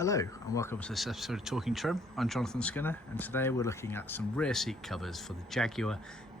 Hello and welcome to this episode of Talking Trim. I'm Jonathan Skinner and today we're looking at some rear seat covers for the Jaguar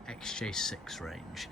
XJ6 range.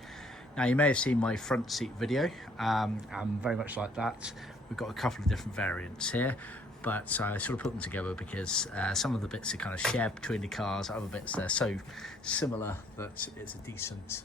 Now you may have seen my front seat video, and very much like that we've got a couple of different variants here, but I sort of put them together because some of the bits are kind of shared between the cars, other bits they're so similar that it's a decent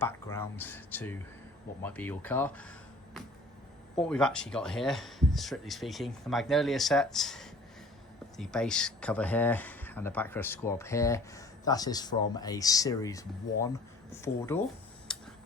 background to what might be your car. What we've actually got here, strictly speaking, the Magnolia set, the base cover here and the backrest squab here, that is from a Series 1 4-door,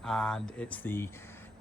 and it's the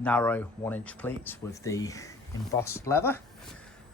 narrow 1-inch pleats with the embossed leather.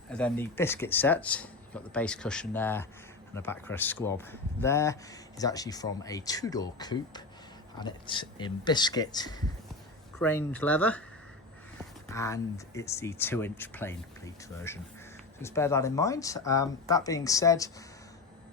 And then the biscuit set, you've got the base cushion there and the backrest squab there, is actually from a 2-door coupe, and it's in biscuit grange leather, and it's the 2-inch plain pleat version. So just bear that in mind. That being said,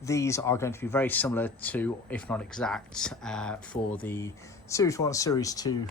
these are going to be very similar to, if not exact, for the Series 1, Series 2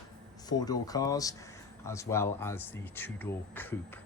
4-door cars, as well as the 2-door coupe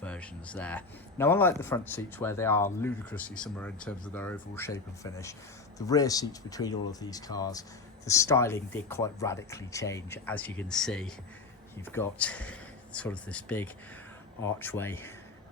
versions there. Now, unlike the front seats where they are ludicrously similar in terms of their overall shape and finish, the rear seats between all of these cars, the styling did quite radically change. As you can see, you've got sort of this big archway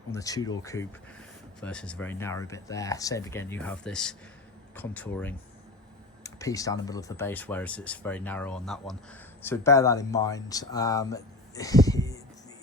on the 2-door coupe versus a very narrow bit there. Same again, you have this contouring piece down the middle of the base, whereas it's very narrow on that one. So bear that in mind.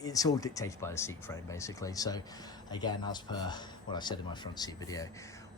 It's all dictated by the seat frame basically. So again, as per what I said in my front seat video,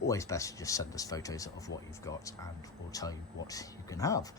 always best to just send us photos of what you've got and we'll tell you what you can have.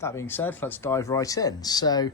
That being said, let's dive right in. So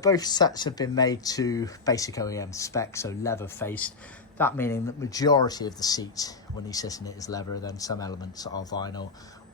both sets have been made to basic OEM spec, so leather faced. That meaning that majority of the seat when you sit in it is leather, then some elements are vinyl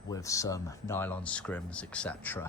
with some nylon scrims, etc.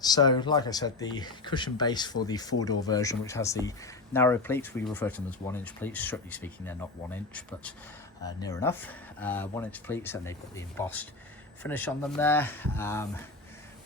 So like I said, the cushion base for the 4-door version, which has the narrow pleats, we refer to them as 1-inch pleats. Strictly speaking, they're not 1 inch, but near enough. 1-inch pleats, and they've got the embossed finish on them there.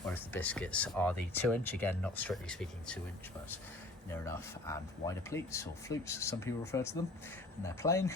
Whereas the biscuits are the 2-inch, again, not strictly speaking 2-inch, but near enough, and wider pleats, or flutes, as some people refer to them, and they're plain.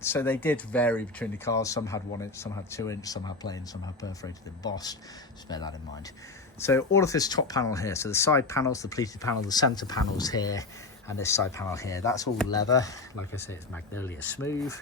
So they did vary between the cars. Some had 1-inch, some had 2-inch, some had plain, some had perforated embossed. Just bear that in mind. So all of this top panel here, so the side panels, the pleated panel, the centre panels here, and this side panel here, that's all leather. Like I say, it's Magnolia smooth.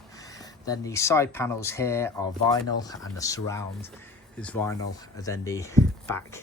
Then the side panels here are vinyl, and the surround is vinyl, and then the back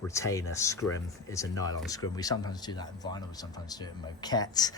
retainer scrim is a nylon scrim. We sometimes do that in vinyl, we sometimes do it in moquette.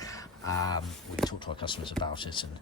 We talk to our customers about it and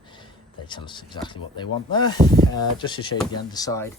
they tell us exactly what they want there. Just to show you the underside,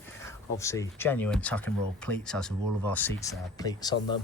obviously genuine tuck and roll pleats, as with all of our seats, there are pleats on them.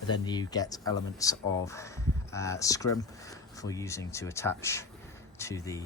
And then you get elements of scrim for using to attach to the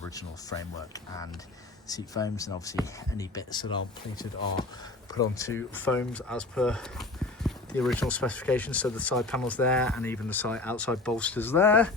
original framework and seat foams, and obviously any bits that are pleated are put onto foams as per the original specifications. So the side panels there, and even the side outside bolsters there.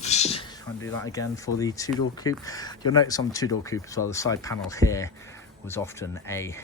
Just try and do that again for the 2-door coupe. You'll notice on the 2-door coupe as well, the side panel here was often a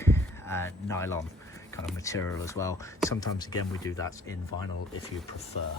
nylon kind of material as well. Sometimes again we do that in vinyl if you prefer.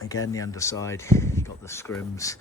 Again, the underside, you've got the scrims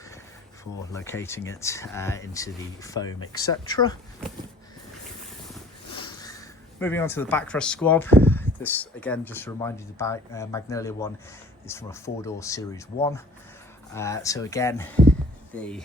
for locating it into the foam, etc. Moving on to the backrest squab. This again, just to remind you, the Magnolia one is from a 4-door Series 1. So again, the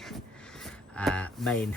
main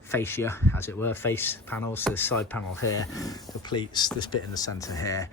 fascia, as it were, face panels, so the side panel here, the pleats, this bit in the centre here,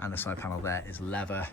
and the side panel there is leather.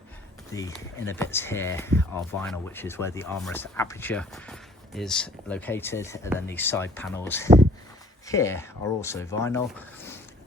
The inner bits here are vinyl, which is where the armrest aperture is located, and then these side panels here are also vinyl.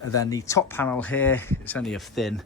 And then the top panel here, it's only a thin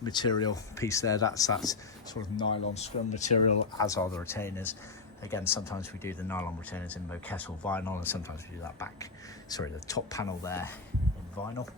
material piece there. That's that sort of nylon scrim material, as are the retainers. Again, sometimes we do the nylon retainers in moquette or vinyl, and sometimes we do that the top panel there in vinyl.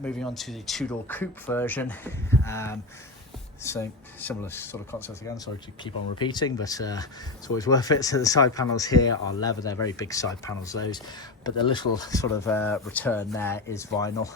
Moving on to the 2-door coupe version. So similar sort of concept again, sorry to keep on repeating, but it's always worth it. So the side panels here are leather, they're very big side panels those, but the little sort of return there is vinyl,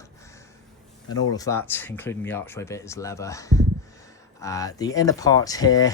and all of that, including the archway bit, is leather. The inner part here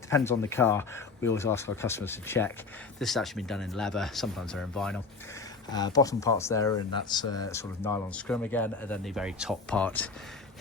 depends on the car. We always ask our customers to check. This has actually been done in leather, sometimes they're in vinyl. Bottom parts there, and that's sort of nylon scrim again, and then the very top part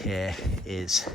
here is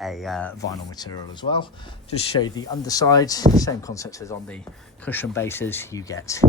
a vinyl material as well. Just show you the underside, same concept as on the cushion bases. You get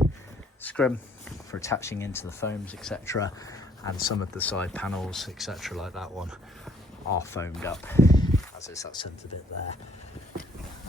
scrim for attaching into the foams, etc., and some of the side panels, etc., like that one, are foamed up, as is that centre bit there.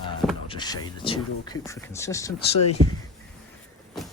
And I'll just show you the two-door coupe for consistency.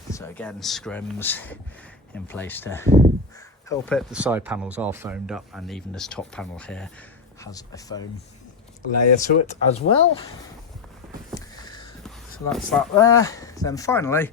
So again, scrims in place to help it. The side panels are foamed up, and even this top panel here has a foam layer to it as well. So that's that there. Then finally,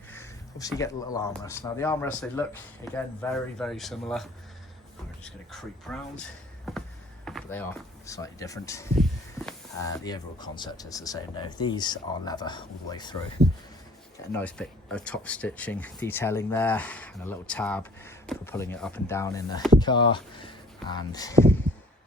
obviously you get a little armrest. Now the armrests, they look, again, very, very similar. I'm just going to creep round, but they are slightly different. The overall concept is the same though. These are leather all the way through. Get a nice bit of top stitching detailing there, and a little tab for pulling it up and down in the car, and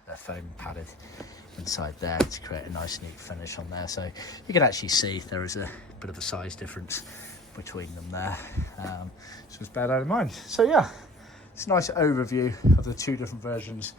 they're foam padded inside there to create a nice neat finish on there. So you can actually see there is a bit of a size difference between them there, so just bear that in mind. So yeah, it's a nice overview of the two different versions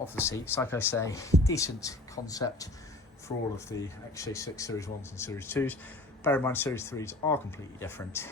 of the seats. Like I say, decent concept for all of the XJ6 Series 1s and Series 2s. Bear in mind, Series 3s are completely different,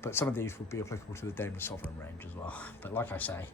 but some of these would be applicable to the Daimler Sovereign range as well. But like I say,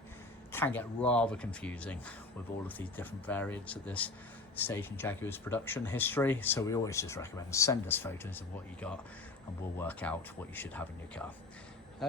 can get rather confusing with all of these different variants at this stage in Jaguar's production history. So we always just recommend send us photos of what you got, and we'll work out what you should have in your car.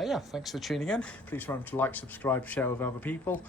Yeah, thanks for tuning in. Please remember to like, subscribe, share with other people,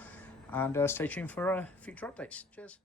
and stay tuned for future updates. Cheers.